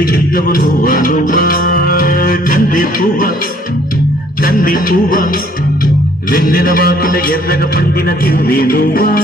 గిలిగిద్దవు నువ్వా కంది పువ్వ వెన్నెల వాకిన ఎర్రగ పండిన తింది నువ్వా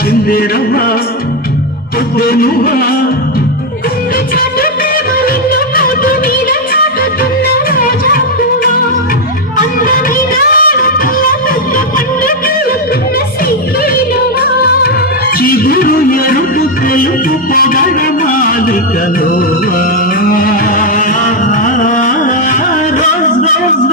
చిందేరవ్వా పొద్దు నువ్వా చిగురు ఎరుపు తెలుపు పొగడ మాలికలోవా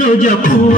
రోజా పువ్వ